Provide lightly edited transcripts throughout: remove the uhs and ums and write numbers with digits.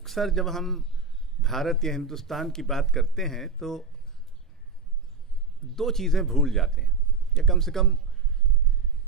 अक्सर जब हम भारत या हिंदुस्तान की बात करते हैं तो दो चीज़ें भूल जाते हैं, या कम से कम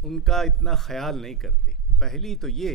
उनका इतना ख्याल नहीं करते। पहली तो ये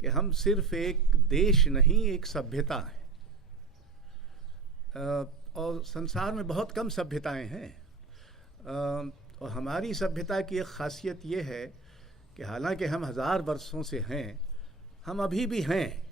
कि हम सिर्फ एक देश नहीं, एक सभ्यता है। और संसार में बहुत कम सभ्यताएं हैं। और हमारी सभ्यता की एक ख़ासियत ये है कि हालांकि हम 1000 वर्षों से हैं, हम अभी भी हैं।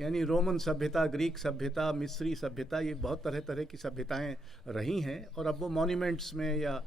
यानी रोमन सभ्यता, ग्रीक सभ्यता, मिस्री सभ्यता, ये बहुत तरह तरह की सभ्यताएं रही हैं और अब वो मॉन्यूमेंट्स में या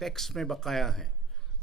टेक्स्ट में बकाया हैं।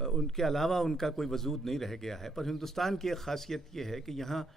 उनके अलावा उनका कोई वजूद नहीं रह गया है। पर हिंदुस्तान की एक ख़ासियत ये है कि यहाँ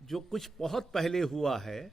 जो कुछ बहुत पहले हुआ है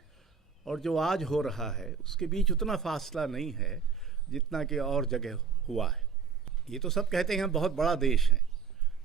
और जो आज हो रहा है, उसके बीच उतना फासला नहीं है जितना कि और जगह हुआ है। ये तो सब कहते हैं हम बहुत बड़ा देश है,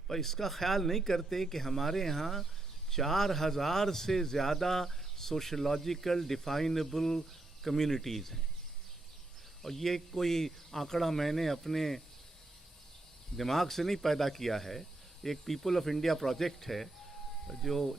पर इसका ख्याल नहीं करते कि हमारे यहाँ 4000 से ज़्यादा सोशलॉजिकल डिफाइनेबल कम्युनिटीज़ हैं। और ये कोई आंकड़ा मैंने अपने दिमाग से नहीं पैदा किया है। एक पीपल ऑफ इंडिया प्रोजेक्ट है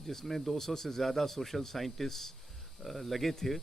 जिसमें 200 से ज़्यादा सोशल साइंटिस्ट लगे थे।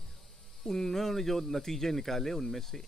उन्होंने जो नतीजे निकाले उनमें से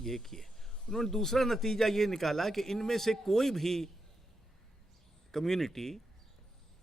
ये किए। उन्होंने दूसरा नतीजा ये निकाला कि इनमें से कोई भी कम्युनिटी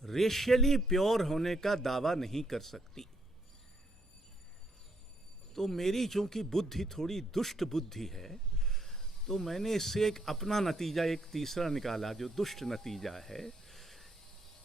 रेशियली प्योर होने का दावा नहीं कर सकती। तो मेरी चूंकि बुद्धि थोड़ी दुष्ट बुद्धि है, तो मैंने इससे एक अपना नतीजा, एक तीसरा निकाला जो दुष्ट नतीजा है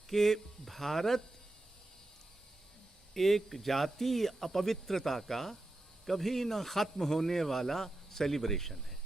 कि भारत एक जातीय अपवित्रता का कभी न ख़त्म होने वाला सेलिब्रेशन है।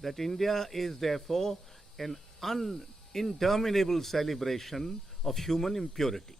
That India is therefore an uninterminable celebration of human impurity.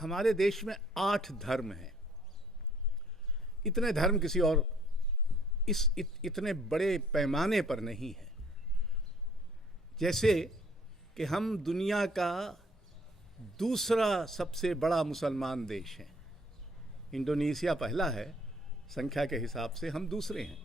हमारे देश में 8 धर्म हैं। इतने धर्म किसी और इतने बड़े पैमाने पर नहीं है। जैसे कि हम दुनिया का दूसरा सबसे बड़ा मुसलमान देश हैं। इंडोनेशिया पहला है, संख्या के हिसाब से हम दूसरे हैं।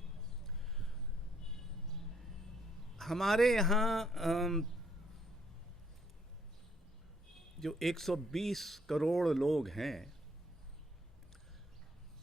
हमारे यहाँ जो 120 करोड़ लोग हैं,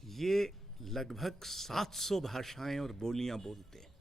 ये लगभग 700 भाषाएं और बोलियां बोलते हैं।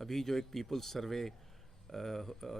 अभी जो एक पीपल्स सर्वे,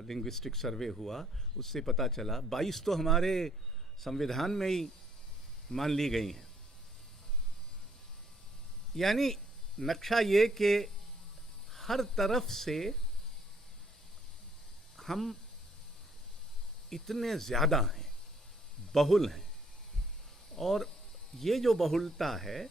लिंग्विस्टिक सर्वे हुआ, उससे पता चला 22 तो हमारे संविधान में ही मान ली गई हैं। यानी नक्शा ये कि हर तरफ से हम इतने ज़्यादा हैं, बहुल हैं। और ये जो बहुलता है,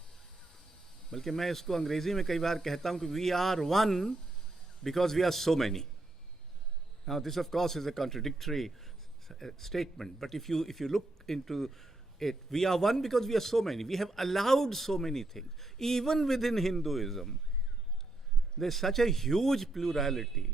बल्कि मैं इसको अंग्रेजी में कई बार कहता हूँ कि we are one because we are so many. Now this of course is a contradictory statement, but if you look into it, we are one because we are so many. We have allowed so many things. Even within Hinduism, there's such a huge plurality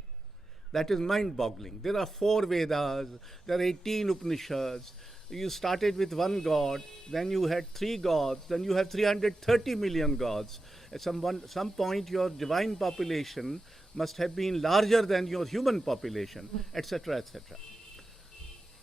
that is mind-boggling. There are 4 Vedas, there are 18 Upanishads. You started with one god, then you had 3 gods, then you have 330 million gods. At some point your divine population must have been larger than your human population, etc., etc.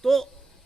So,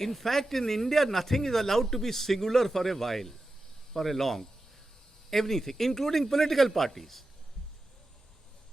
in fact, in India, nothing is allowed to be singular for a while, for a long. Everything, including political parties.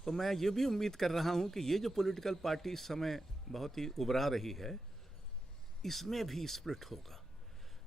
तो मैं ये भी उम्मीद कर रहा हूँ कि ये जो पॉलिटिकल पार्टी इस समय बहुत ही उभरा रही है, इसमें भी स्प्लिट होगा।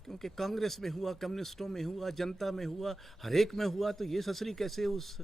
क्योंकि कांग्रेस में हुआ, कम्युनिस्टों में हुआ, जनता में हुआ, हर एक में हुआ, तो ये ससुरी कैसे उस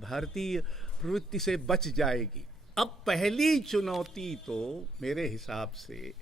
भारतीय प्रवृत्ति से बच जाएगी। अब पहली चुनौती तो मेरे हिसाब से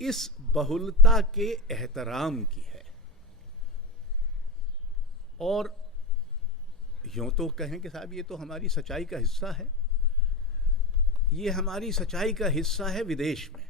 इस बहुलता के एहतराम की है। और यूँ तो कहें कि साहब ये तो हमारी सच्चाई का हिस्सा है। ये हमारी सच्चाई का हिस्सा है विदेश में।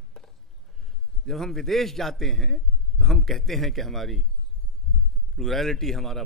जब हम विदेश जाते हैं तो हम कहते हैं कि हमारी प्लुरैलिटी हमारा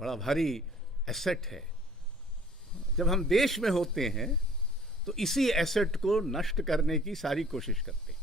बड़ा भारी एसेट है। जब हम देश में होते हैं तो इसी एसेट को नष्ट करने की सारी कोशिश करते हैं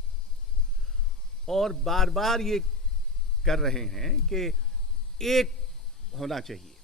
और बार बार ये कर रहे हैं कि एक होना चाहिए।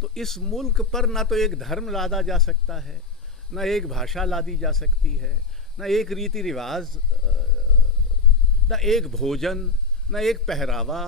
तो इस मुल्क पर ना तो एक धर्म लादा जा सकता है, ना एक भाषा लादी जा सकती है, ना एक रीति रिवाज न एक भोजन, न एक पहरावा,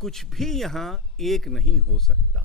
कुछ भी यहाँ एक नहीं हो सकता।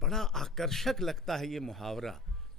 बड़ा आकर्षक लगता है ये मुहावरा,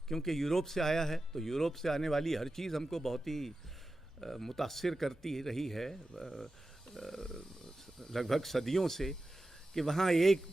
क्योंकि यूरोप से आया है, तो यूरोप से आने वाली हर चीज़ हमको बहुत ही मुतासिर करती रही है लगभग सदियों से, कि वहाँ एक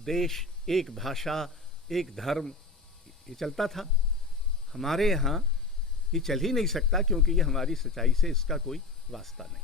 देश, एक भाषा, एक धर्म, ये चलता था। हमारे यहाँ ये चल ही नहीं सकता, क्योंकि ये हमारी सच्चाई से इसका कोई वास्ता नहीं।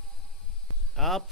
आप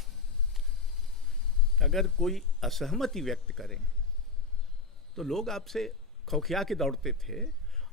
अगर कोई असहमति व्यक्त करें तो लोग आपसे खौखिया के दौड़ते थे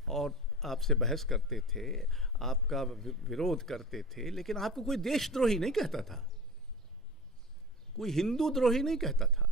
और आपसे बहस करते थे, आपका विरोध करते थे, लेकिन आपको कोई देशद्रोही नहीं कहता था, कोई हिंदू द्रोही नहीं कहता था।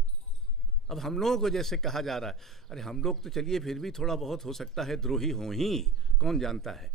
अब हम लोगों को जैसे कहा जा रहा है, अरे हम लोग तो चलिए फिर भी थोड़ा बहुत हो सकता है द्रोही हों ही, कौन जानता है,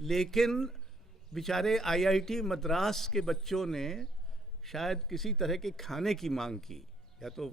लेकिन बेचारे आईआईटी मद्रास के बच्चों ने शायद किसी तरह के खाने की मांग की, या तो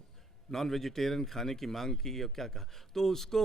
नॉन वेजिटेरियन खाने की मांग की, या क्या कहा, तो उसको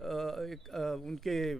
उनके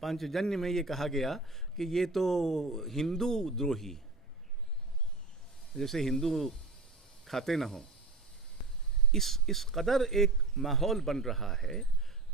पांचजन्य में ये कहा गया कि ये तो हिंदू द्रोही, जैसे हिंदू खाते ना हो। इस कदर एक माहौल बन रहा है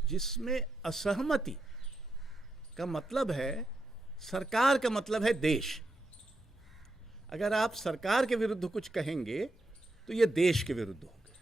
जिसमें असहमति का मतलब है, सरकार का मतलब है देश। अगर आप सरकार के विरुद्ध कुछ कहेंगे तो ये देश के विरुद्ध होंगे।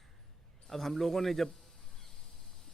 अब हम लोगों ने जब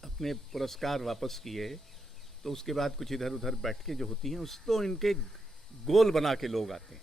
अपने पुरस्कार वापस किए तो उसके बाद कुछ इधर उधर बैठकें जो होती हैं, उस तो इनके गोल बना के लोग आते हैं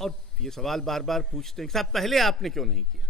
और ये सवाल बार बार पूछते हैं, साहब पहले आपने क्यों नहीं किया?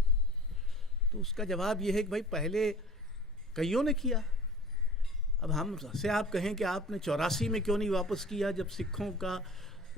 तो उसका जवाब ये है कि भाई पहले कईयों ने किया। अब हम से आप कहें कि आपने 84 में क्यों नहीं वापस किया, जब सिखों का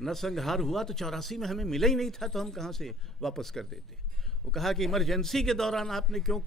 नरसंहार हुआ तो 84 में हमें मिला ही नहीं था, तो हम कहाँ से वापस कर देते। वो कहा कि इमरजेंसी के दौरान आपने क्यों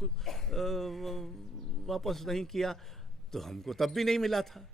वापस नहीं किया, तो हमको तब भी नहीं मिला था,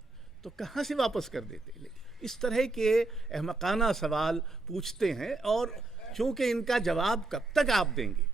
तो कहाँ से वापस कर देते। इस तरह के अहमकाना सवाल पूछते हैं और चूँकि इनका जवाब कब तक आप देंगे।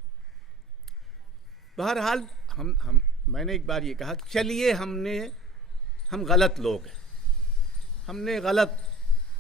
बहरहाल मैंने एक बार ये कहा कि चलिए हम गलत लोग हैं, हमने गलत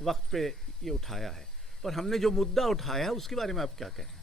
वक्त पे ये उठाया है, पर हमने जो मुद्दा उठाया उसके बारे में आप क्या कहें।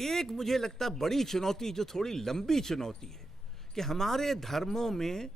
एक मुझे लगता बड़ी चुनौती, जो थोड़ी लंबी चुनौती है, कि हमारे धर्मों में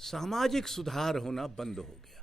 सामाजिक सुधार होना बंद हो गया,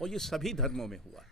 और ये सभी धर्मों में हुआ है।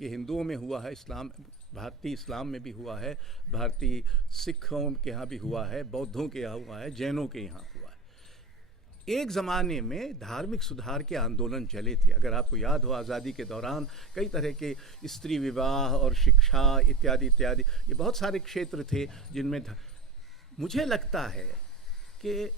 ये हिंदुओं में हुआ है, भारतीय इस्लाम में भी हुआ है, भारतीय सिखों के यहाँ भी हुआ है, बौद्धों के यहाँ हुआ है, जैनों के यहाँ हुआ है। एक ज़माने में धार्मिक सुधार के आंदोलन चले थे। अगर आपको याद हो, आज़ादी के दौरान कई तरह के स्त्री विवाह और शिक्षा इत्यादि इत्यादि, ये बहुत सारे क्षेत्र थे जिनमें मुझे लगता है कि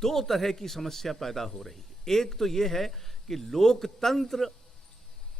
दो तरह की समस्या पैदा हो रही है। एक तो ये है कि लोकतंत्र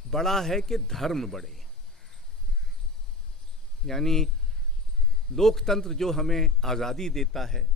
बड़ा है कि धर्म बड़े, यानी लोकतंत्र जो हमें आज़ादी देता है,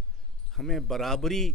हमें बराबरी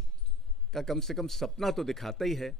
का कम से कम सपना तो दिखाता ही है,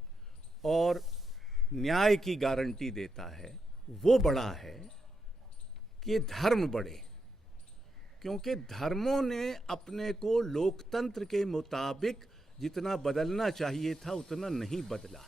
और न्याय की गारंटी देता है, वो बड़ा है कि धर्म बड़े। क्योंकि धर्मों ने अपने को लोकतंत्र के मुताबिक जितना बदलना चाहिए था उतना नहीं बदला।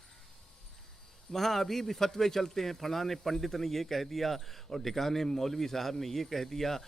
वहाँ अभी भी फतवे चलते हैं, फलाने पंडित ने ये कह दिया और ढिकाने मौलवी साहब ने ये कह दिया।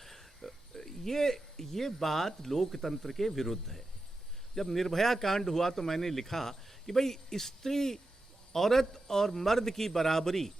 ये बात लोकतंत्र के विरुद्ध है। जब निर्भया कांड हुआ तो मैंने लिखा कि भाई स्त्री, औरत और मर्द की बराबरी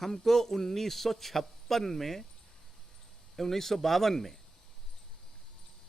हमको 1952 में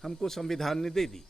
हमको संविधान ने दे दी।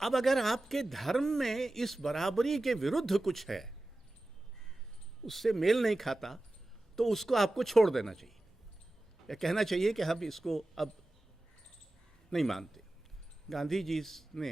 अब अगर आपके धर्म में इस बराबरी के विरुद्ध कुछ है, उससे मेल नहीं खाता, तो उसको आपको छोड़ देना चाहिए, या कहना चाहिए कि हम इसको अब नहीं मानते। गांधी जी ने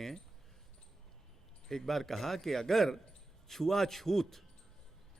एक बार कहा कि अगर छुआछूत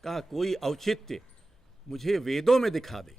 का कोई औचित्य मुझे वेदों में दिखा दे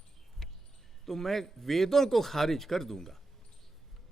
तो मैं वेदों को खारिज कर दूंगा,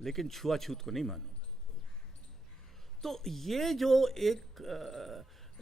लेकिन छुआछूत को नहीं मानूंगा। तो ये जो एक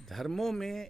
धर्मों में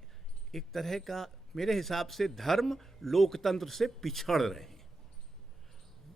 एक तरह का, मेरे हिसाब से धर्म लोकतंत्र से पिछड़ रहे हैं।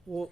वो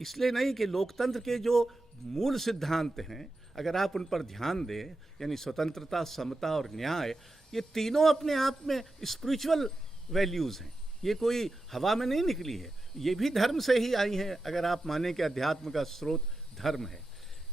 इसलिए नहीं कि लोकतंत्र के जो मूल सिद्धांत हैं, अगर आप उन पर ध्यान दें, यानी स्वतंत्रता, समता और न्याय, ये तीनों अपने आप में स्पिरिचुअल वैल्यूज़ हैं। ये कोई हवा में नहीं निकली है, ये भी धर्म से ही आई हैं, अगर आप माने कि अध्यात्म का स्रोत धर्म है।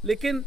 लेकिन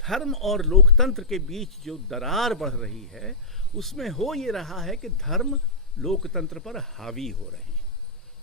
धर्म और लोकतंत्र के बीच जो दरार बढ़ रही है, उसमें हो ये रहा है कि धर्म लोकतंत्र पर हावी हो रहे हैं,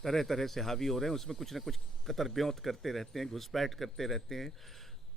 तरह तरह से हावी हो रहे हैं, उसमें कुछ न कुछ कतर ब्योंत करते रहते हैं, घुसपैठ करते रहते हैं,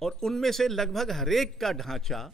और उनमें से लगभग हर एक का ढांचा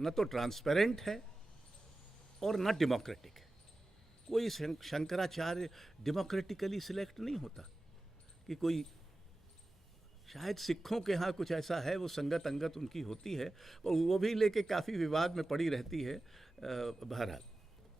न तो ट्रांसपेरेंट है और न डेमोक्रेटिक है। कोई शंकराचार्य डेमोक्रेटिकली सिलेक्ट नहीं होता, कि कोई, शायद सिखों के यहाँ कुछ ऐसा है, वो संगत अंगत उनकी होती है, और वो भी लेके काफ़ी विवाद में पड़ी रहती है। बहरहाल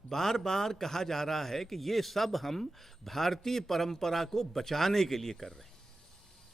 बार बार कहा जा रहा है कि ये सब हम भारतीय परंपरा को बचाने के लिए कर रहे हैं।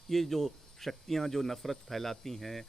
ये जो शक्तियाँ जो नफ़रत फैलाती हैं,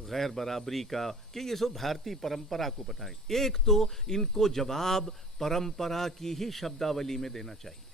गैर बराबरी का, कि ये सब भारतीय परंपरा को बताएं। एक तो इनको जवाब परंपरा की ही शब्दावली में देना चाहिए।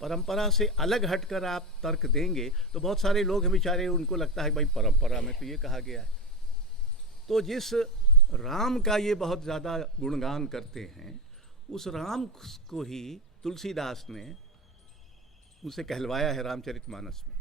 परंपरा से अलग हटकर आप तर्क देंगे तो बहुत सारे लोग हैं बेचारे, उनको लगता है भाई परंपरा में तो ये कहा गया है। तो जिस राम का ये बहुत ज़्यादा गुणगान करते हैं, उस राम को ही तुलसीदास ने उनसे कहलवाया है रामचरितमानस में।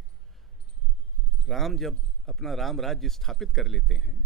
राम जब अपना राम राज्य स्थापित कर लेते हैं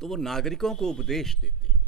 तो वो नागरिकों को उपदेश देते हैं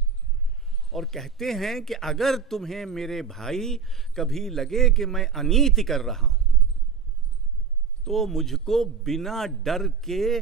और कहते हैं कि अगर तुम्हें मेरे भाई कभी लगे कि मैं अनीति कर रहा हूं तो मुझको बिना डर के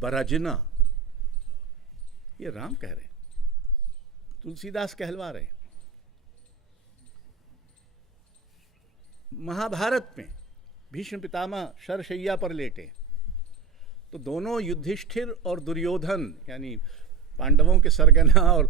बरजना। ये राम कह रहे हैं, तुलसीदास कहलवा रहे हैं। महाभारत में भीष्म पितामह शरशैया पर लेटे तो दोनों युधिष्ठिर और दुर्योधन, यानी पांडवों के सरगना और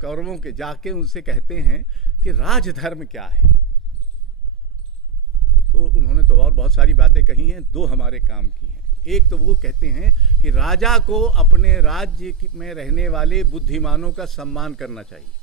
कौरवों के, जाके उनसे कहते हैं कि राजधर्म क्या है। तो उन्होंने तो और बहुत सारी बातें कही हैं, दो हमारे काम की हैं। एक तो वो कहते हैं कि राजा को अपने राज्य में रहने वाले बुद्धिमानों का सम्मान करना चाहिए।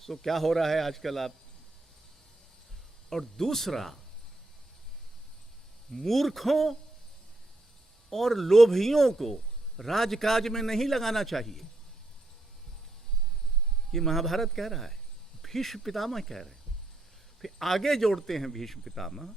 सो क्या हो रहा है आजकल आप। और दूसरा, मूर्खों और लोभियों को राजकाज में नहीं लगाना चाहिए। ये महाभारत कह रहा है, भीष्म पितामह कह रहे हैं। फिर आगे जोड़ते हैं भीष्म पितामह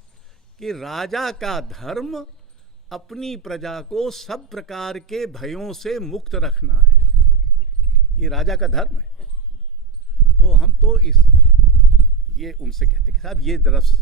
कि राजा का धर्म अपनी प्रजा को सब प्रकार के भयों से मुक्त रखना है। ये राजा का धर्म है। तो हम तो ये उनसे कहते कि साहब ये दरअसल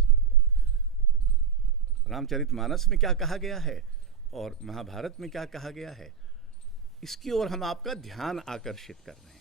रामचरितमानस में क्या कहा गया है और महाभारत में क्या कहा गया है, इसकी ओर हम आपका ध्यान आकर्षित कर रहे हैं।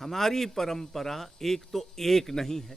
हमारी परंपरा एक तो एक नहीं है।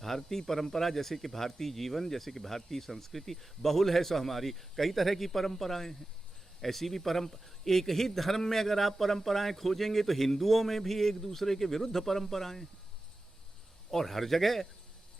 भारतीय परंपरा, जैसे कि भारतीय जीवन, जैसे कि भारतीय संस्कृति बहुल है, सो हमारी कई तरह की परंपराएं हैं। ऐसी भी एक ही धर्म में अगर आप परंपराएं खोजेंगे तो हिंदुओं में भी एक दूसरे के विरुद्ध परंपराएं हैं और हर जगह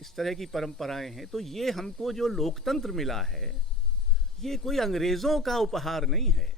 इस तरह की परंपराएं हैं। तो ये हमको जो लोकतंत्र मिला है, ये कोई अंग्रेज़ों का उपहार नहीं है।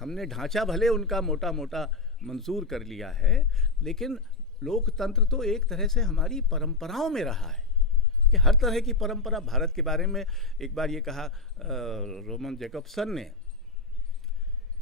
हमने ढांचा भले उनका मोटा मोटा मंजूर कर लिया है, लेकिन लोकतंत्र तो एक तरह से हमारी परंपराओं में रहा है कि हर तरह की परंपरा। भारत के बारे में एक बार ये कहा रोमन जैकबसन ने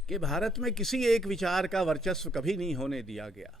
कि भारत में किसी एक विचार का वर्चस्व कभी नहीं होने दिया गया।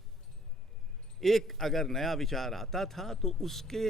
एक अगर नया विचार आता था तो उसके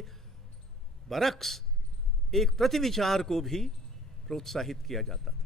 बरक्स एक प्रतिविचार को भी प्रोत्साहित किया जाता था।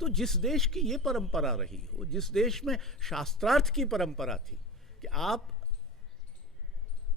तो जिस देश की ये परंपरा रही हो, जिस देश में शास्त्रार्थ की परंपरा थी कि आप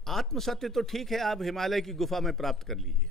आत्मसत्य तो ठीक है, आप हिमालय की गुफा में प्राप्त कर लीजिए,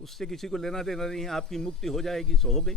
उससे किसी को लेना देना नहीं है, आपकी मुक्ति हो जाएगी, सो हो गई।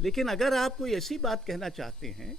लेकिन अगर आप कोई ऐसी बात कहना चाहते हैं,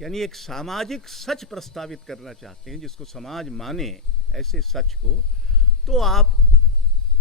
यानी एक सामाजिक सच प्रस्तावित करना चाहते हैं जिसको समाज माने, ऐसे सच को, तो आप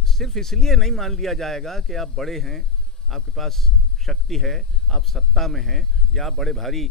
सिर्फ इसलिए नहीं मान लिया जाएगा कि आप बड़े हैं, आपके पास शक्ति है, आप सत्ता में हैं, या आप बड़े भारी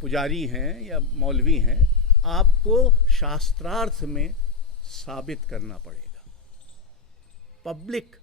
पुजारी हैं या मौलवी हैं। आपको शास्त्रार्थ में साबित करना पड़ेगा। पब्लिक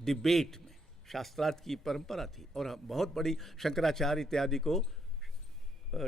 डिबेट में शास्त्रार्थ की परंपरा थी और बहुत बड़ी शंकराचार्य इत्यादि को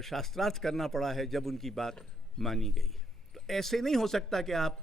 शास्त्रार्थ करना पड़ा है जब उनकी बात मानी गई है। तो ऐसे नहीं हो सकता कि आप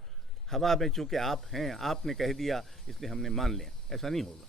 हवा में, चूंकि आप हैं, आपने कह दिया इसलिए हमने मान लिया, ऐसा नहीं होगा।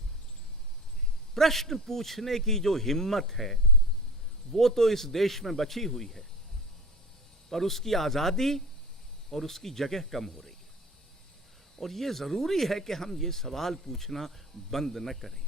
प्रश्न पूछने की जो हिम्मत है वो तो इस देश में बची हुई है। पर उसकी आज़ादी और उसकी जगह कम हो रही है। और ये ज़रूरी है कि हम ये सवाल पूछना बंद न करें,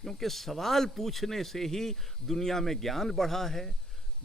क्योंकि सवाल पूछने से ही दुनिया में ज्ञान बढ़ा है।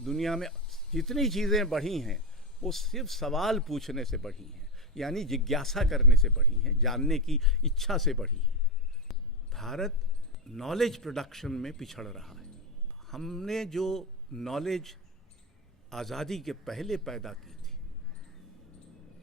दुनिया में जितनी चीज़ें बढ़ी हैं वो सिर्फ सवाल पूछने से बढ़ी हैं, यानी जिज्ञासा करने से बढ़ी हैं, जानने की इच्छा से बढ़ी हैं। भारत नॉलेज प्रोडक्शन में पिछड़ रहा है। हमने जो नॉलेज आज़ादी के पहले पैदा की थी,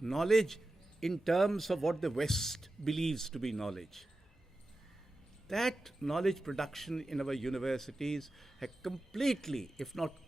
knowledge in terms of what the West believes to be knowledge, that knowledge production in our universities had completely, if not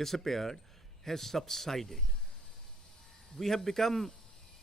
disappeared, has subsided. We have become,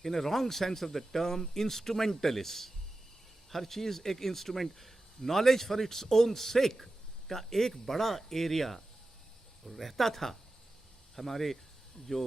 in a wrong sense of the term, instrumentalists. हर चीज़ एक instrument, knowledge for its own सेक का एक बड़ा area रहता था हमारे जो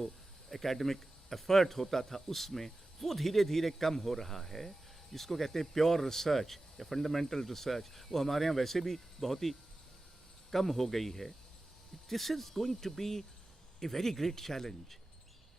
academic effort होता था उसमें, वो धीरे धीरे कम हो रहा है। जिसको कहते हैं प्योर रिसर्च या फंडामेंटल रिसर्च, वो हमारे यहाँ वैसे भी बहुत ही कम हो गई है। This is going to be a very great challenge.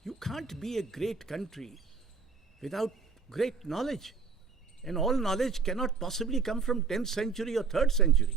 You can't be a great country without great knowledge, and all knowledge cannot possibly come from 10th century or 3rd century.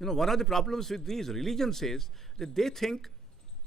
You know, one of the problems with these religions is that they think,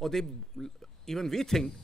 or they, even we think,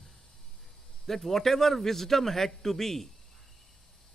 that whatever wisdom had to be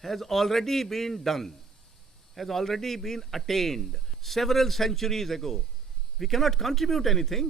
has already been done, has already been attained several centuries ago. We cannot contribute anything.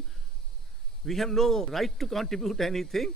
We have no right to contribute anything.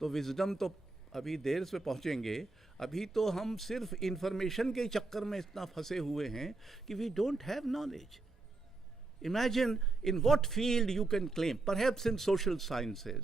तो wisdom तो अभी देर से पहुंचेंगे। अभी तो हम सिर्फ information के चक्कर में इतना फंसे हुए हैं कि we don't have knowledge. Imagine in what field you can claim, perhaps in social sciences,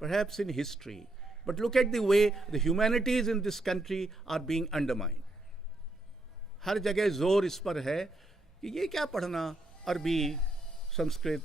perhaps in history, but look at the way the humanities in this country are being undermined. हर जगह जोर इस पर है कि ये क्या पढ़ना, अरबी, संस्कृत,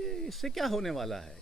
इससे क्या होने वाला है।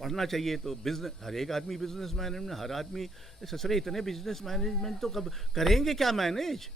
पढ़ना चाहिए तो बिजनेस, हर एक आदमी बिजनेस मैनेजमेंट, हर आदमी ससुरे इतने बिजनेस मैनेजमेंट तो कब करेंगे क्या manage.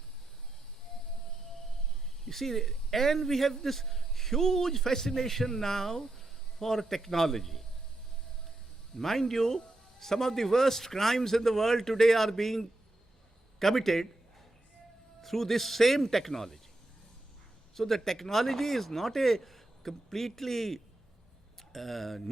You see, and we have this huge fascination now for technology. Mind you, some of the worst crimes in the world today are being committed through this same technology. So the technology is not a completely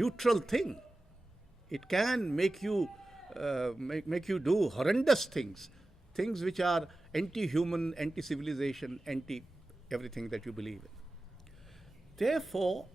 neutral thing. It can make you make you do horrendous things, things which are anti-human, anti-civilization, anti-everything that you believe in. Therefore,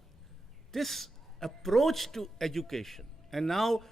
this approach to education, and now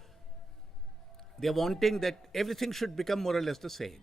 they're wanting that everything should become more or less the same.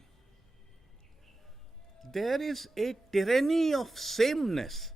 There is a tyranny of sameness,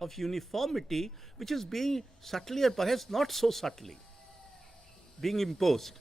of uniformity, which is being subtly or perhaps not so subtly being imposed.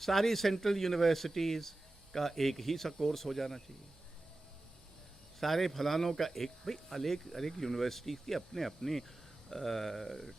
सारी central universities का एक ही सा course हो जाना चाहिए, सारे फलानों का एक, भाई अनेक यूनिवर्सिटीज़ की अपने अपने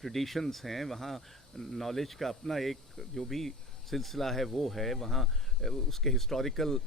ट्रेडिशंस हैं, वहाँ नॉलेज का अपना एक जो भी सिलसिला है वो है, वहाँ उसके हिस्टोरिकल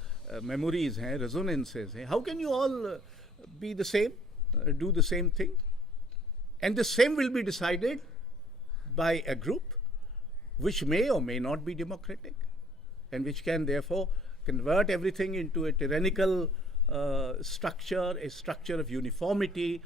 मेमोरीज़ हैं, रेजोनेंसेस हैं. How can you all be the same, do the same thing, and the same will be decided by a group which may or may not be democratic, and which can therefore convert everything into a tyrannical structure, a structure of uniformity,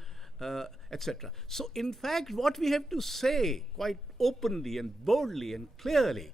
etc. So in fact, what we have to say quite openly and boldly and clearly,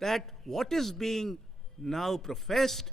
that what is being now professed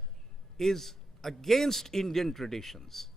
is against Indian traditions.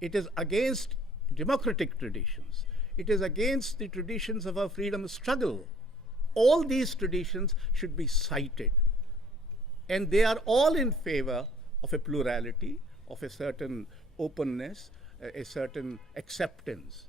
It is against democratic traditions. It is against the traditions of our freedom struggle. All these traditions should be cited, and they are all in favor of a plurality, of a certain openness, a certain acceptance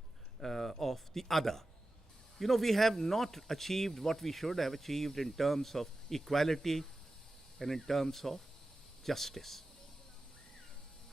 of the other. You know, we have not achieved what we should have achieved in terms of equality and in terms of justice.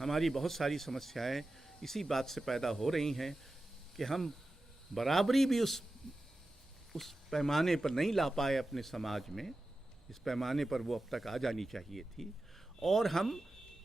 हमारी बहुत सारी समस्याएं इसी बात से पैदा हो रही हैं कि हम बराबरी भी उस पैमाने पर नहीं ला पाए अपने समाज में, इस पैमाने पर वो अब तक आ जानी चाहिए थी, और हम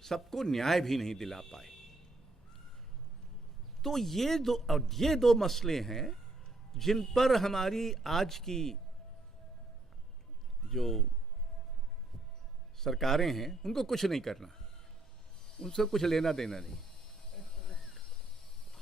सबको न्याय भी नहीं दिला पाए. तो ये दो मसले हैं जिन पर हमारी आज की जो सरकारें हैं उनको कुछ नहीं करना, उनसे कुछ लेना देना नहीं।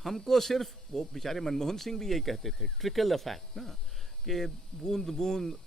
हमको सिर्फ, वो बेचारे मनमोहन सिंह भी यही कहते थे, ट्रिकल इफेक्ट ना, कि बूंद बूंद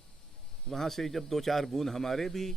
वहाँ से जब 2-4 बूंद हमारे भी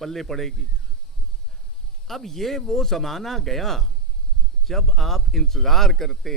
पल्ले पड़ेगी। अब ये वो ज़माना गया जब आप इंतज़ार करते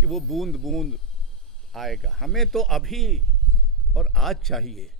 कि वो बूंद बूंद आएगा, हमें तो अभी और आज चाहिए।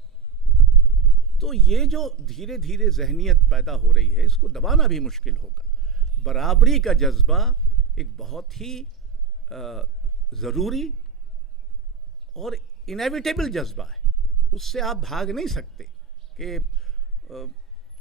तो ये जो धीरे धीरे जहनियत पैदा हो रही है, इसको दबाना भी मुश्किल होगा। बराबरी का जज्बा एक बहुत ही ज़रूरी और इनेविटेबल जज्बा है, उससे आप भाग नहीं सकते। कि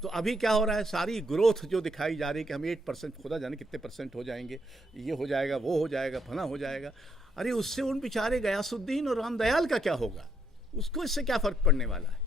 तो अभी क्या हो रहा है, सारी ग्रोथ जो दिखाई जा रही है कि हम 8%, खुदा जाने कितने परसेंट हो जाएंगे, ये हो जाएगा, वो हो जाएगा, फना हो जाएगा। अरे उससे उन बेचारे गयासुद्दीन और रामदयाल का क्या होगा, उसको इससे क्या फ़र्क पड़ने वाला है।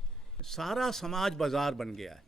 सारा समाज बाजार बन गया है।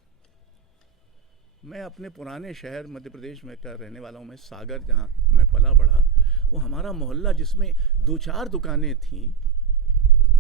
मैं अपने पुराने शहर मध्य प्रदेश में का रहने वाला हूँ। मैं सागर, जहाँ मैं पला बढ़ा, वो हमारा मोहल्ला जिसमें 2-4 दुकानें थीं,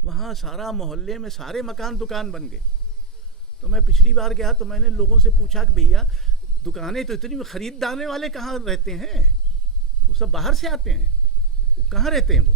वहाँ सारा मोहल्ले में सारे मकान दुकान बन गए। तो मैं पिछली बार गया तो मैंने लोगों से पूछा कि भैया दुकानें तो इतनी, खरीदने वाले कहाँ रहते हैं, वो सब बाहर से आते हैं, वो कहाँ रहते हैं? वो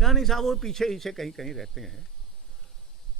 कहा नहीं साहब, वो पीछे पीछे कहीं कहीं रहते हैं।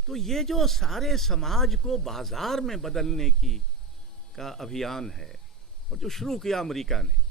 तो ये जो सारे समाज को बाजार में बदलने की का अभियान है, और जो शुरू किया अमेरिका ने,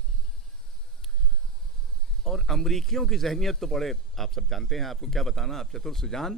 और अमरीकियों की जहनियत तो बड़े, आप सब जानते हैं, आपको क्या बताना, आप चतुर सुजान,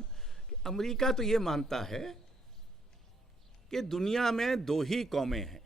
कि अमेरिका तो ये मानता है कि दुनिया में 2 ही कौमें हैं,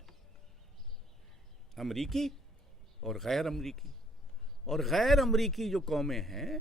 अमरीकी और गैर अमरीकी। और गैर अमरीकी जो कौमें हैं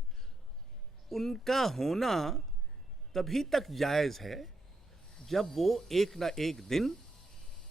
उनका होना तभी तक जायज़ है जब वो एक ना एक दिन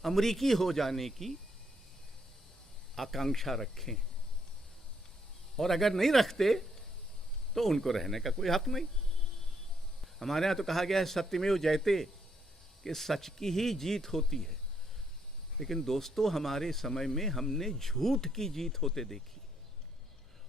अमरीकी हो जाने की आकांक्षा रखें, और अगर नहीं रखते तो उनको रहने का कोई हक नहीं। हमारे यहाँ तो कहा गया है सत्यमेव जयते, कि सच की ही जीत होती है। लेकिन दोस्तों, हमारे समय में हमने झूठ की जीत होते देखी,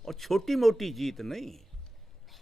और छोटी मोटी जीत नहीं।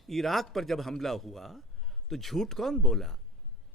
इराक पर जब हमला हुआ तो झूठ कौन बोला?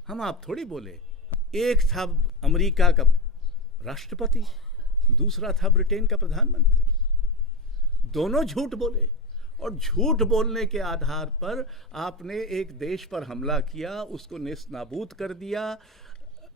हम आप थोड़ी बोले। एक था अमेरिका का राष्ट्रपति, दूसरा था ब्रिटेन का प्रधानमंत्री, दोनों झूठ बोले, और झूठ बोलने के आधार पर आपने एक देश पर हमला किया, उसको नेस्त नाबूद कर दिया।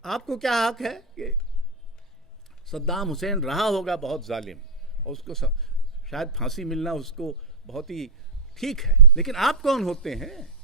आपको क्या हक है कि सद्दाम हुसैन रहा होगा बहुत जालिम, और उसको शायद फांसी मिलना उसको बहुत ही ठीक है, लेकिन आप कौन होते हैं?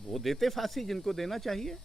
वो देते फांसी जिनको देना चाहिए।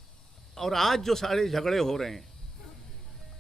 और आज जो सारे झगड़े हो रहे हैं,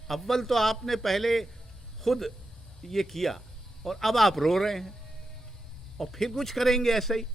अव्वल तो आपने पहले खुद ये किया और अब आप रो रहे हैं, और फिर कुछ करेंगे ऐसा ही।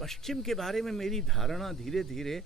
पश्चिम के बारे में मेरी धारणा धीरे धीरे,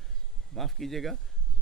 माफ़ कीजिएगा,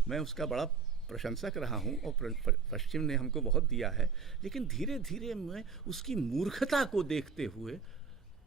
मैं उसका बड़ा प्रशंसक रहा हूँ और पश्चिम ने हमको बहुत दिया है, लेकिन धीरे धीरे मैं उसकी मूर्खता को देखते हुए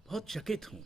बहुत चकित हूँ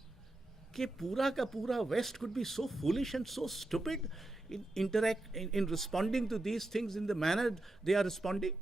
कि पूरा का पूरा west could be so foolish and so stupid in responding to these things in the manner they are responding.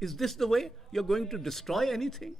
Is this the way you're going to destroy anything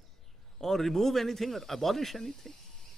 or remove anything or abolish anything?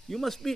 You must be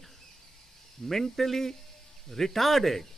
mentally retarded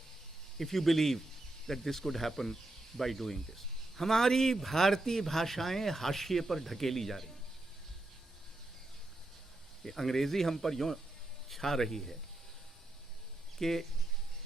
if you believe that this could happen by doing this. हमारी भारतीय भाषाएं हाशिए पर ढकेली जा रही हैं। ये अंग्रेजी हम पर यूँ छा रही है कि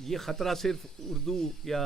ये ख़तरा सिर्फ उर्दू या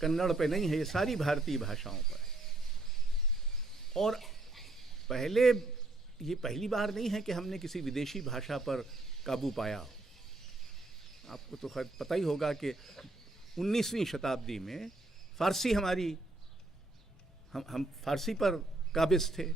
कन्नड़ पे नहीं है, ये सारी भारतीय भाषाओं पर है। और पहले, ये पहली बार नहीं है कि हमने किसी विदेशी भाषा पर काबू पाया हो। आपको तो खैर पता ही होगा कि 19वीं शताब्दी में फ़ारसी हमारी, हम फ़ारसी पर काबिज़ थे,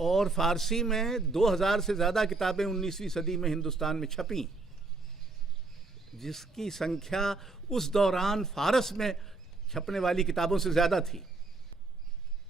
और फ़ारसी में 2000 से ज़्यादा किताबें 19वीं सदी में हिंदुस्तान में छपीं, जिसकी संख्या उस दौरान फ़ारस में छपने वाली किताबों से ज़्यादा थी।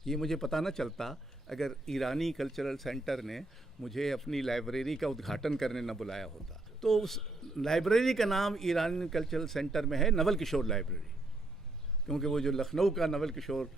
ये मुझे पता न चलता अगर ईरानी कल्चरल सेंटर ने मुझे अपनी लाइब्रेरी का उद्घाटन करने न बुलाया होता। तो उस लाइब्रेरी का नाम ईरानी कल्चरल सेंटर में है नवल किशोर लाइब्रेरी, क्योंकि वो जो लखनऊ का नवल किशोर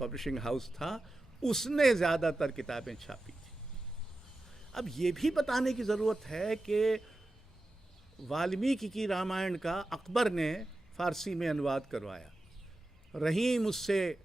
पब्लिशिंग हाउस था, उसने ज़्यादातर किताबें छापी थी। अब ये भी बताने की ज़रूरत है कि वाल्मीकि की रामायण का अकबर ने फ़ारसी में अनुवाद करवाया, रहीम उससे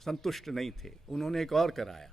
संतुष्ट नहीं थे, उन्होंने एक और कराया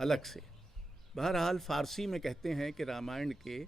अलग से। बहरहाल फ़ारसी में कहते हैं कि रामायण के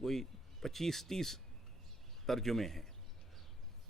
कोई 25-30 तर्जुमे हैं,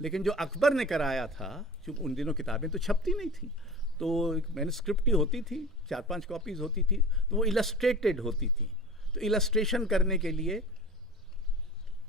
लेकिन जो अकबर ने कराया था, चूँकि उन दिनों किताबें तो छपती नहीं थी, तो एक मैन्युस्क्रिप्ट ही होती थी, 4-5 कॉपीज़ होती थी, तो वो इलस्ट्रेटेड होती थी। तो इलस्ट्रेशन करने के लिए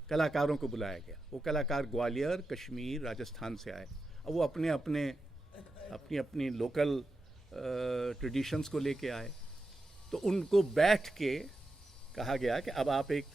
कलाकारों को बुलाया गया। वो कलाकार ग्वालियर, कश्मीर, राजस्थान से आए। अब वो अपनी अपनी लोकल ट्रेडिशंस को लेके आए। तो उनको बैठ के कहा गया कि अब आप एक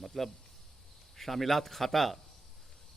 मतलब शामिलात खाता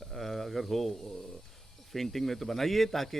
अगर हो पेंटिंग में तो बनाइए, ताकि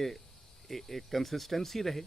एक कंसिस्टेंसी रहे।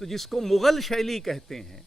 तो जिसको मुग़ल शैली कहते हैं,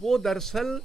वो दरअसल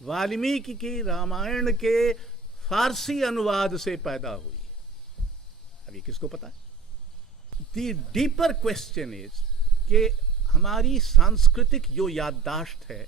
वाल्मीकि की रामायण के फ़ारसी अनुवाद से पैदा हुई। अभी किसको पता है? द डीपर क्वेश्चन इज कि हमारी सांस्कृतिक जो याददाश्त है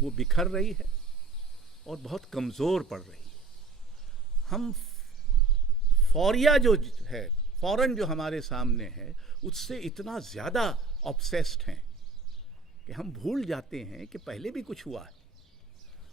वो बिखर रही है और बहुत कमज़ोर पड़ रही है। हम फौरिया जो है, फ़ौरन जो हमारे सामने है, उससे इतना ज़्यादा ऑब्सेस्ड हैं कि हम भूल जाते हैं कि पहले भी कुछ हुआ है।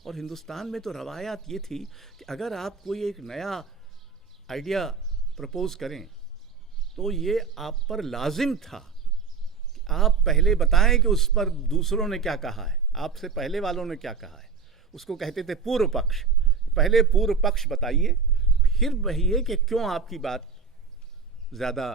और हिंदुस्तान में तो रवायात ये थी कि अगर आप कोई एक नया आइडिया प्रपोज़ करें तो ये आप पर लाजिम था कि आप पहले बताएं कि उस पर दूसरों ने क्या कहा है, आपसे पहले वालों ने क्या कहा है। उसको कहते थे पूर्व पक्ष। पहले पूर्व पक्ष बताइए, फिर वही कि क्यों आपकी बात ज़्यादा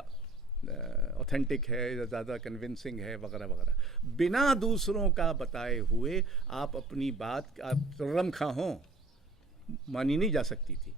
ऑथेंटिक है या ज़्यादा कन्विंसिंग है वगैरह वगैरह। बिना दूसरों का बताए हुए आप अपनी बात आप रमखा हों मानी नहीं जा सकती थी।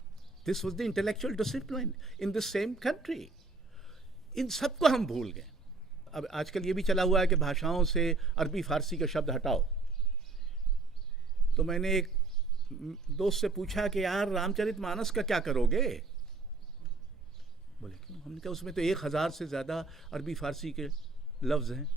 This was the intellectual discipline in this same country. इन सबको हम भूल गए। अब आजकल ये भी चला हुआ है कि भाषाओं से अरबी फ़ारसी का शब्द हटाओ। तो मैंने एक दोस्त से पूछा कि यार रामचरितमानस का क्या करोगे? बोले क्यों? हमने कहा उसमें तो 1000 से ज़्यादा अरबी फ़ारसी के लफ्ज़ हैं,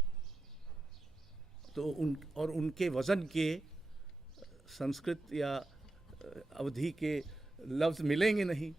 तो उनके वज़न के संस्कृत या अवधि के लफ्ज़ मिलेंगे नहीं,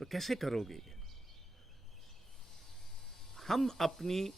तो कैसे करोगे ये? हम अपनी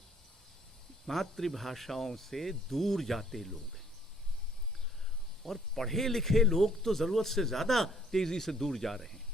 मातृभाषाओं से दूर जाते लोग हैं, और पढ़े लिखे लोग तो ज़रूरत से ज़्यादा तेज़ी से दूर जा रहे हैं।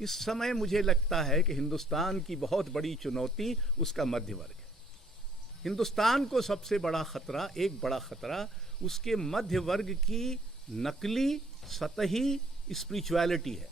इस समय मुझे लगता है कि हिंदुस्तान की बहुत बड़ी चुनौती उसका मध्य वर्ग है। हिंदुस्तान को सबसे बड़ा ख़तरा, एक बड़ा ख़तरा उसके मध्य वर्ग की नकली सतही स्पिरिचुअलिटी है,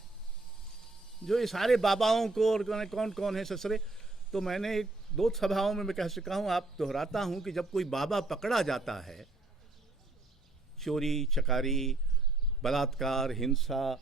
जो ये सारे बाबाओं को और कौन कौन है ससुरे। तो मैंने 2 सभाओं में मैं कह चुका हूँ, आप दोहराता हूँ कि जब कोई बाबा पकड़ा जाता है चोरी चकारी, बलात्कार, हिंसा,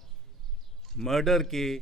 मर्डर के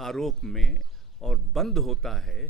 आरोप में और बंद होता है,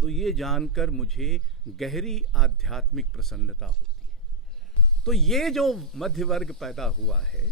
तो ये जानकर मुझे गहरी आध्यात्मिक प्रसन्नता होती है। तो ये जो मध्य वर्ग पैदा हुआ है,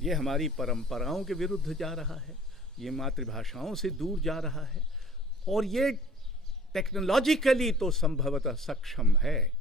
ये हमारी परंपराओं के विरुद्ध जा रहा है, ये मातृभाषाओं से दूर जा रहा है, और ये टेक्नोलॉजिकली तो संभवतः सक्षम है,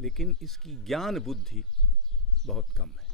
लेकिन इसकी ज्ञान बुद्धि बहुत कम है।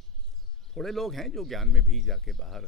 थोड़े लोग हैं जो ज्ञान में भी जाके बाहर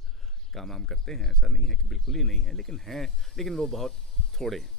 काम करते हैं, ऐसा नहीं है कि बिल्कुल ही नहीं है, लेकिन हैं, लेकिन वो बहुत थोड़े हैं।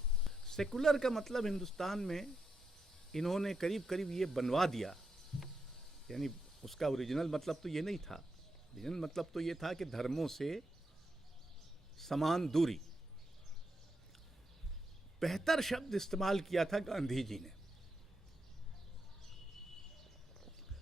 सेकुलर का मतलब हिंदुस्तान में इन्होंने करीब करीब ये बनवा दिया, यानी उसका ओरिजिनल मतलब तो ये नहीं था। ओरिजिनल मतलब तो ये था कि धर्मों से समान दूरी। बेहतर शब्द इस्तेमाल किया था गांधी जी ने,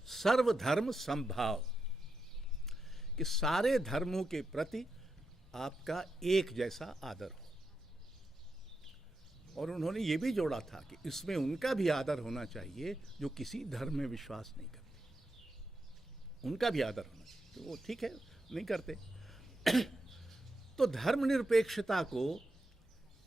सर्वधर्म समभाव, कि सारे धर्मों के प्रति आपका एक जैसा आदर हो। और उन्होंने ये भी जोड़ा था कि इसमें उनका भी आदर होना चाहिए जो किसी धर्म में विश्वास नहीं करते, उनका भी आदर होना चाहिए। तो वो ठीक है, नहीं करते। तो धर्मनिरपेक्षता को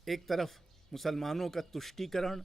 एक तरफ मुसलमानों का तुष्टीकरण,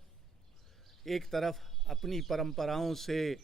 एक तरफ अपनी परंपराओं से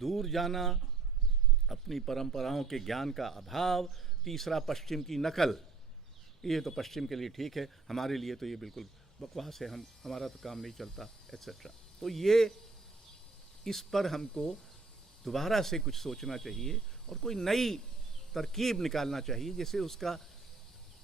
दूर जाना, अपनी परंपराओं के ज्ञान का अभाव, तीसरा पश्चिम की नकल। ये तो पश्चिम के लिए ठीक है, हमारे लिए तो ये बिल्कुल बकवास है, हमारा तो काम नहीं चलता, एट्सेट्रा। तो ये इस पर हमको दोबारा से कुछ सोचना चाहिए और कोई नई तरकीब निकालना चाहिए जिससे उसका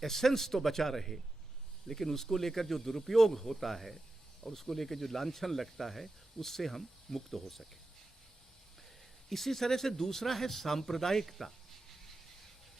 एसेंस तो बचा रहे, लेकिन उसको लेकर जो दुरुपयोग होता है और उसको लेकर जो लांछन लगता है, उससे हम मुक्त हो सकें। इसी तरह से दूसरा है सांप्रदायिकता।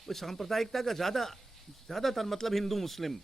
वो सांप्रदायिकता का ज़्यादातर मतलब हिंदू मुस्लिम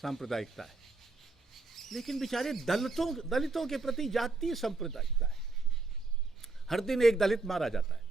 सांप्रदायिकता है, लेकिन बेचारे दलितों के प्रति जातीय सांप्रदायिकता है। हर दिन एक दलित मारा जाता है,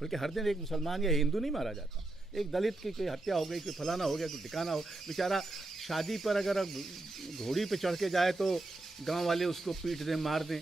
बल्कि हर दिन एक मुसलमान या हिंदू नहीं मारा जाता। एक दलित की कोई हत्या हो गई, कोई फलाना हो गया, कोई ठिकाना हो, बेचारा शादी पर अगर घोड़ी पे चढ़ के जाए तो गांव वाले उसको पीट दें, मार दें।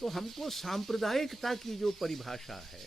तो हमको सांप्रदायिकता की जो परिभाषा है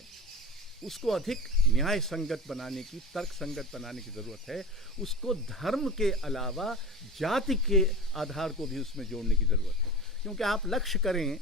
उसको अधिक न्याय संगत बनाने की, तर्क संगत बनाने की ज़रूरत है। उसको धर्म के अलावा जाति के आधार को भी उसमें जोड़ने की ज़रूरत है। क्योंकि आप लक्ष्य करें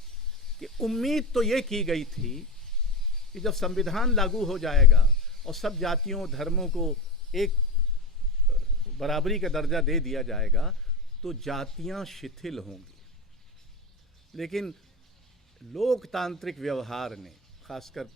कि उम्मीद तो ये की गई थी कि जब संविधान लागू हो जाएगा और सब जातियों धर्मों को एक बराबरी का दर्जा दे दिया जाएगा तो जातियां शिथिल होंगी। लेकिन लोकतांत्रिक व्यवहार ने, खासकर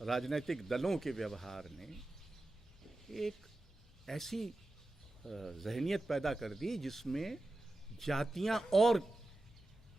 राजनीतिक दलों के व्यवहार ने, एक ऐसी ज़हनियत पैदा कर दी जिसमें जातियां और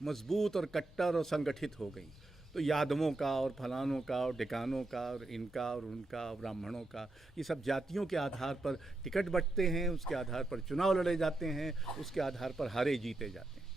मजबूत और कट्टर और संगठित हो गई। तो यादवों का और फलानों का और ढिकानों का और इनका और उनका और ब्राह्मणों का, ये सब जातियों के आधार पर टिकट बंटते हैं, उसके आधार पर चुनाव लड़े जाते हैं, उसके आधार पर हारे जीते जाते हैं।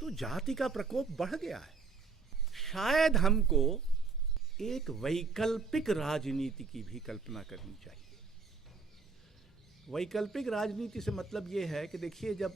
तो जाति का प्रकोप बढ़ गया है। शायद हमको एक वैकल्पिक राजनीति की भी कल्पना करनी चाहिए। वैकल्पिक राजनीति से मतलब ये है कि देखिए, जब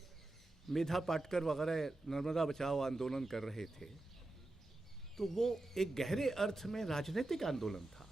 मेधा पाटकर वगैरह नर्मदा बचाओ आंदोलन कर रहे थे तो वो एक गहरे अर्थ में राजनीतिक आंदोलन था।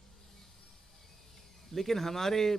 लेकिन हमारे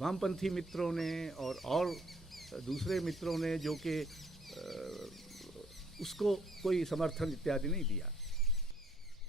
वामपंथी मित्रों ने और दूसरे मित्रों ने जो कि उसको कोई समर्थन इत्यादि नहीं दिया।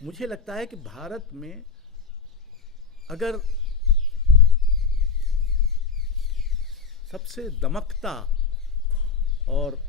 मुझे लगता है कि भारत में अगर सबसे दमकता और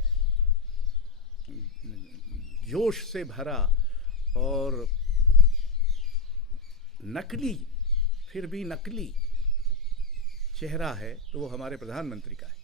जोश से भरा और नकली, फिर भी नकली चेहरा है तो वो हमारे प्रधानमंत्री का है।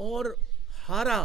और हारा,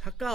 थका,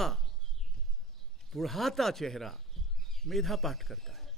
बुढ़ाता चेहरा मेधा पाटकर का है।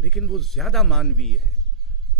लेकिन वो ज़्यादा मानवीय है,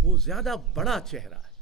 वो ज़्यादा बड़ा चेहरा है,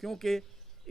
क्योंकि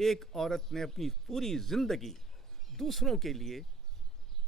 एक औरत ने अपनी पूरी ज़िंदगी दूसरों के लिए,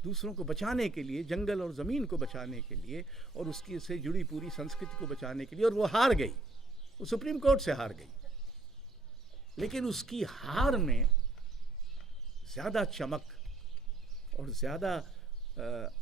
दूसरों को बचाने के लिए, जंगल और ज़मीन को बचाने के लिए और उसकी से जुड़ी पूरी संस्कृति को बचाने के लिए, और वो हार गई, वो सुप्रीम कोर्ट से हार गई। लेकिन उसकी हार में ज़्यादा चमक और ज़्यादा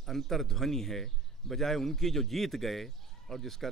अंतर्ध्वनि है, बजाय उनकी जो जीत गए और जिसका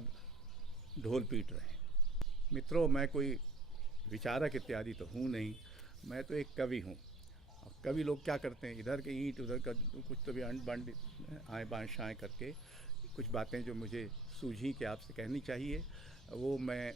ढोल पीट रहे हैं। मित्रों, मैं कोई विचारक इत्यादि तो हूँ नहीं, मैं तो एक कवि हूँ। कवि लोग क्या करते हैं, इधर के ईंट उधर का कुछ तो भी अंड बंड आए बाएँ शाएँ करके कुछ बातें जो मुझे सूझी कि आपसे कहनी चाहिए, वो मैं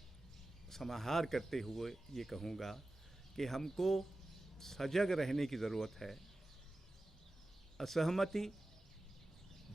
समाहार करते हुए ये कहूँगा कि हमको सजग रहने की ज़रूरत है। असहमति,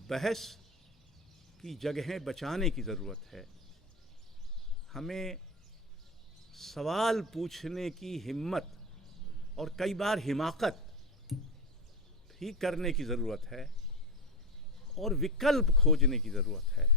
बहस की जगहें बचाने की ज़रूरत है। हमें सवाल पूछने की हिम्मत और कई बार हिमाकत भी करने की ज़रूरत है और विकल्प खोजने की ज़रूरत है।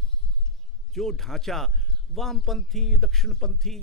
जो ढांचा वामपंथी, दक्षिणपंथी,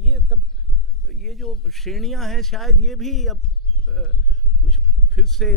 ये जो श्रेणियां हैं, शायद ये भी अब कुछ फिर से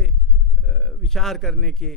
विचार करने के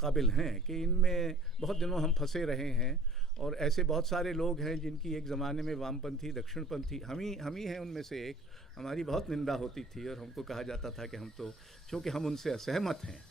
काबिल हैं कि इनमें बहुत दिनों हम फंसे रहे हैं। और ऐसे बहुत सारे लोग हैं जिनकी एक ज़माने में वामपंथी, दक्षिणपंथी, हम ही हैं उनमें से एक, हमारी बहुत निंदा होती थी और हमको कहा जाता था कि हम तो, चूँकि हम उनसे असहमत हैं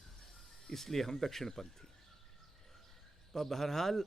इसलिए हम दक्षिणपंथी। पर बहरहाल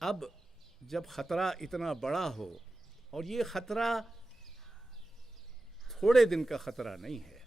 अब जब ख़तरा इतना बड़ा हो, और ये ख़तरा थोड़े दिन का ख़तरा नहीं है,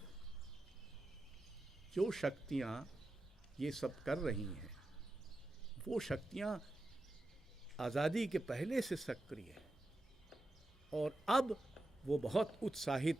जो शक्तियाँ ये सब कर रही हैं वो शक्तियाँ आज़ादी के पहले से सक्रिय हैं और अब वो बहुत उत्साहित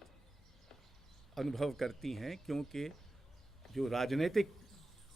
अनुभव करती हैं, क्योंकि जो राजनीतिक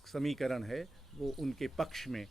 समीकरण है वो उनके पक्ष में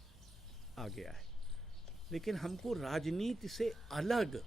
आ गया है। लेकिन हमको राजनीति से अलग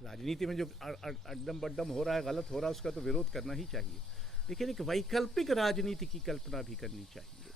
राजनीति में जो अड्डम बड्डम हो रहा है, गलत हो रहा है, उसका तो विरोध करना ही चाहिए, लेकिन एक वैकल्पिक राजनीति की कल्पना भी करनी चाहिए।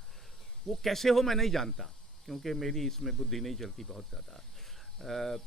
वो कैसे हो मैं नहीं जानता, क्योंकि मेरी इसमें बुद्धि नहीं चलती बहुत ज़्यादा।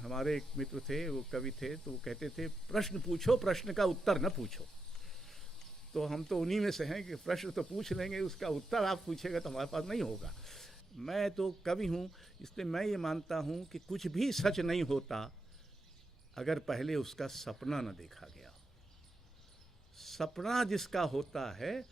हमारे एक मित्र थे, वो कवि थे, तो वो कहते थे प्रश्न पूछो, प्रश्न का उत्तर न पूछो। तो हम तो उन्हीं में से हैं कि प्रश्न तो पूछ लेंगे, उसका उत्तर आप पूछेगा तो हमारे पास नहीं होगा। मैं तो कवि हूँ, इसलिए मैं ये मानता हूँ कि कुछ भी सच नहीं होता अगर पहले उसका सपना न देखा गया। सपना जिसका होता है,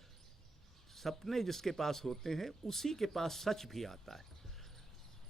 सपने जिसके पास होते हैं, उसी के पास सच भी आता है।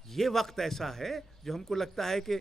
ये वक्त ऐसा है जो हमको लगता है कि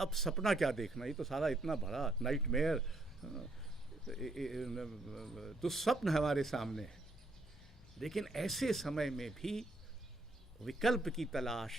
अब सपना क्या देखना, ये तो सारा इतना बड़ा नाइटमेयर, दुस्वप्न हमारे सामने है। लेकिन ऐसे समय में भी विकल्प की तलाश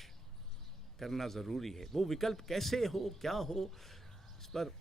करना ज़रूरी है। वो विकल्प कैसे हो, क्या हो, इस पर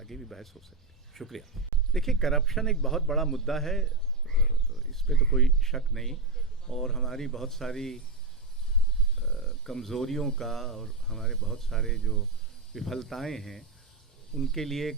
आगे भी बहस हो सकती है। शुक्रिया। देखिए, करप्शन एक बहुत बड़ा मुद्दा है, इस पे तो कोई शक नहीं, और हमारी बहुत सारी कमज़ोरियों का और हमारे बहुत सारे जो विफलताएं हैं उनके लिए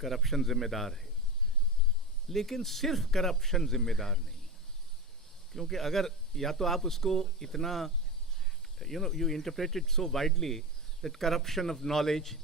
करप्शन ज़िम्मेदार है। लेकिन सिर्फ करप्शन ज़िम्मेदार नहीं, क्योंकि अगर या तो आप उसको इतना you interpret it so widely that corruption of knowledge,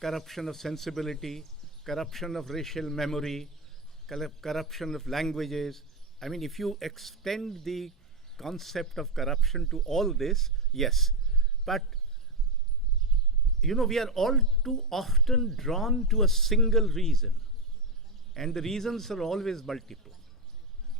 corruption of sensibility, corruption of racial memory, corruption of languages. I mean, if you extend the concept of corruption to all this, yes. But, we are all too often drawn to a single reason. And the reasons are always multiple.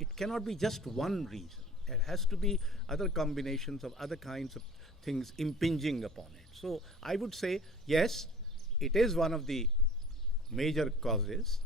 It cannot be just one reason. There has to be other combinations of other kinds of things impinging upon it. So I would say, yes, it is one of the major causes,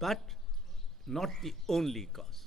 but not the only cause.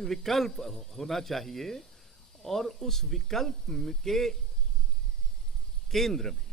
विकल्प होना चाहिए, और उस विकल्प के केंद्र में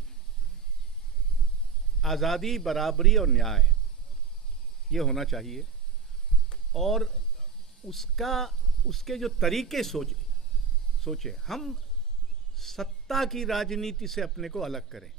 आज़ादी, बराबरी और न्याय ये होना चाहिए। और उसके जो तरीके सोचे हम सत्ता की राजनीति से अपने को अलग करें।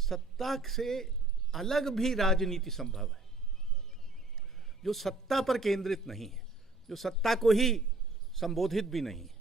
सत्ता से अलग भी राजनीति संभव है, जो सत्ता पर केंद्रित नहीं है, जो सत्ता को ही संबोधित भी नहीं है।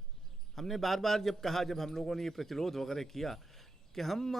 हमने बार बार जब हम लोगों ने ये प्रतिरोध वगैरह किया कि हम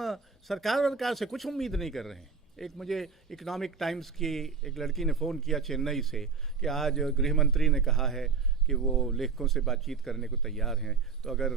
सरकार से कुछ उम्मीद नहीं कर रहे हैं। एक मुझे इकोनॉमिक टाइम्स की एक लड़की ने फ़ोन किया चेन्नई से कि आज गृह मंत्री ने कहा है कि वो लेखकों से बातचीत करने को तैयार हैं, तो अगर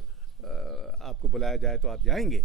आपको बुलाया जाए तो आप जाएंगे।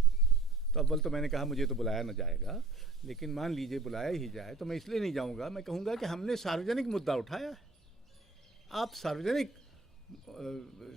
तो अव्वल तो मैंने कहा मुझे तो बुलाया ना जाएगा, लेकिन मान लीजिए बुलाया ही जाए तो मैं इसलिए नहीं जाऊंगा। मैं कहूँगा कि हमने सार्वजनिक मुद्दा उठाया है, आप सार्वजनिक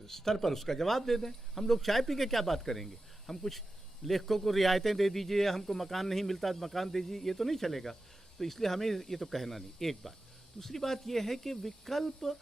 स्तर पर उसका जवाब दे दें। हम लोग चाय पी के क्या बात करेंगे? हम कुछ लेखकों को रियायतें दे दीजिए, हमको मकान नहीं मिलता तो मकान दीजिए, ये तो नहीं चलेगा। तो इसलिए हमें ये तो कहना नहीं, एक बात। दूसरी बात ये है कि विकल्प,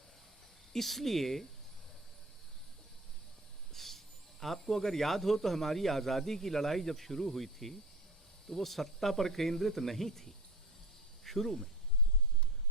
इसलिए आपको अगर याद हो तो हमारी आज़ादी की लड़ाई जब शुरू हुई थी तो वो सत्ता पर केंद्रित नहीं थी। शुरू में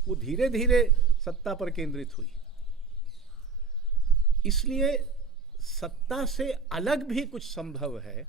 वो धीरे धीरे सत्ता पर केंद्रित हुई। इसलिए सत्ता से अलग भी कुछ संभव है,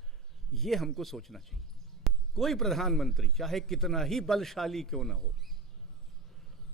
ये हमको सोचना चाहिए। कोई प्रधानमंत्री चाहे कितना ही बलशाली क्यों ना हो,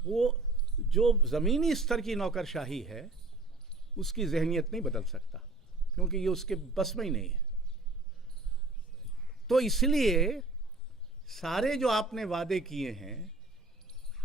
वो जो ज़मीनी स्तर की नौकरशाही है उसकी जहनियत नहीं बदल सकता, क्योंकि ये उसके बस में ही नहीं है। तो इसलिए सारे जो आपने वादे किए हैं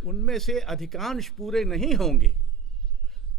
उनमें से अधिकांश पूरे नहीं होंगे।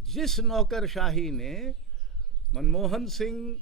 जिस नौकरशाही ने मनमोहन सिंह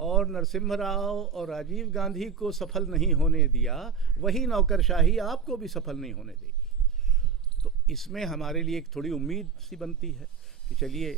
और नरसिम्हा राव और राजीव गांधी को सफल नहीं होने दिया, वही नौकरशाही आपको भी सफल नहीं होने देगी। तो इसमें हमारे लिए एक थोड़ी उम्मीद सी बनती है कि चलिए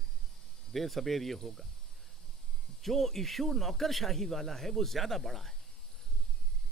देर सबेर ये होगा। जो इशू नौकरशाही वाला है वो ज़्यादा बड़ा है।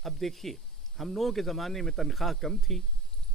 अब देखिए, हम लोगों के ज़माने में तनख्वाह कम थी,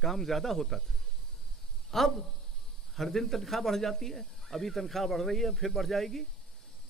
काम ज़्यादा होता था। अब हर दिन तनख्वाह बढ़ जाती है, अभी तनख्वाह बढ़ रही है, फिर बढ़ जाएगी।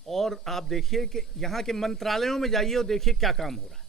और आप देखिए कि यहाँ के मंत्रालयों में जाइए और देखिए क्या काम हो रहा है।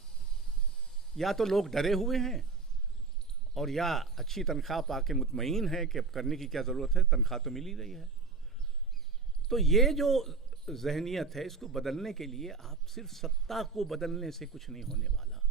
या तो लोग डरे हुए हैं और या अच्छी तनख्वाह पाके मुतमईन है कि अब करने की क्या ज़रूरत है, तनख्वाह तो मिल ही रही है। तो ये जो जहनियत है, इसको बदलने के लिए आप सिर्फ सत्ता को बदलने से कुछ नहीं होने वाला।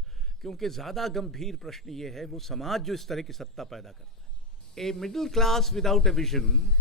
क्योंकि ज़्यादा गंभीर प्रश्न ये है वो समाज जो इस तरह की सत्ता पैदा करता है। A middle class without a vision,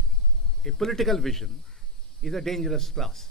A political vision, is a dangerous class.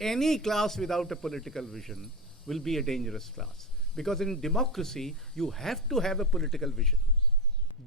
Any class without a political vision will be a dangerous class, because in democracy you have to have a political vision.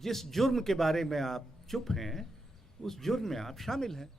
जिस जुर्म के बारे में आप चुप हैं उस जुर्म में आप शामिल हैं,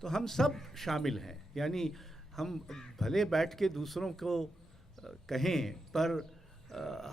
तो हम सब शामिल हैं. यानी हम भले बैठ के दूसरों को कहें, पर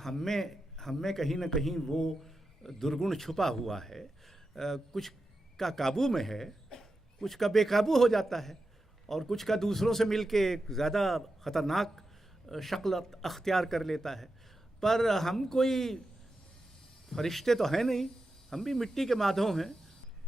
हम में कहीं ना कहीं वो दुर्गुण छुपा हुआ है. कुछ का काबू में है, कुछ का बेकाबू हो जाता है, और कुछ का दूसरों से मिलके ज़्यादा ख़तरनाक शक्ल अख्तियार कर लेता है. पर हम कोई फरिश्ते तो हैं नहीं, हम भी मिट्टी के माधव हैं.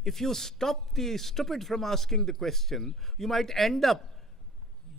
If you stop the stupid from asking the question, you might and up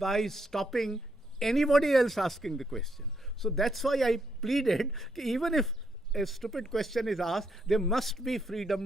by stopping anybody else asking the question. So that's why I pleaded that even if a stupid question is asked, there must be freedom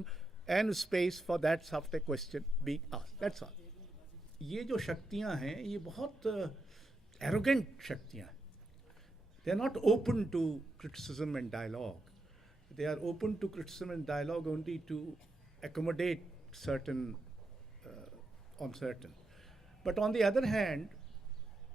and space for that sort of question being asked. That's all. ये जो शक्तियाँ हैं ये बहुत arrogant शक्तियाँ हैं. They are not open to criticism and dialogue. They are open to criticism and dialogue only to accommodate certain on certain. But on the other hand,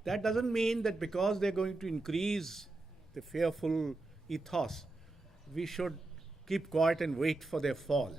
that doesn't mean that because they're going to increase the fearful ethos, we should keep quiet and wait for their fall.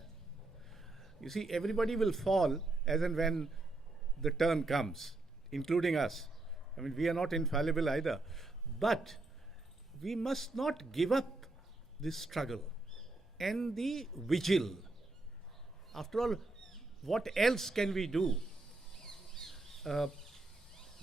You see, everybody will fall as and when the turn comes, including us. I mean, we are not infallible either. But we must not give up this struggle and the vigil. After all, what else can we do?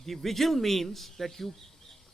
The vigil means that you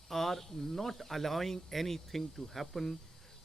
are not allowing anything to happen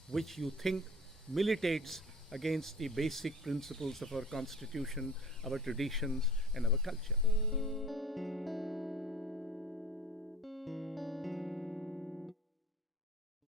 which you think militates against the basic principles of our constitution, our traditions, and our culture.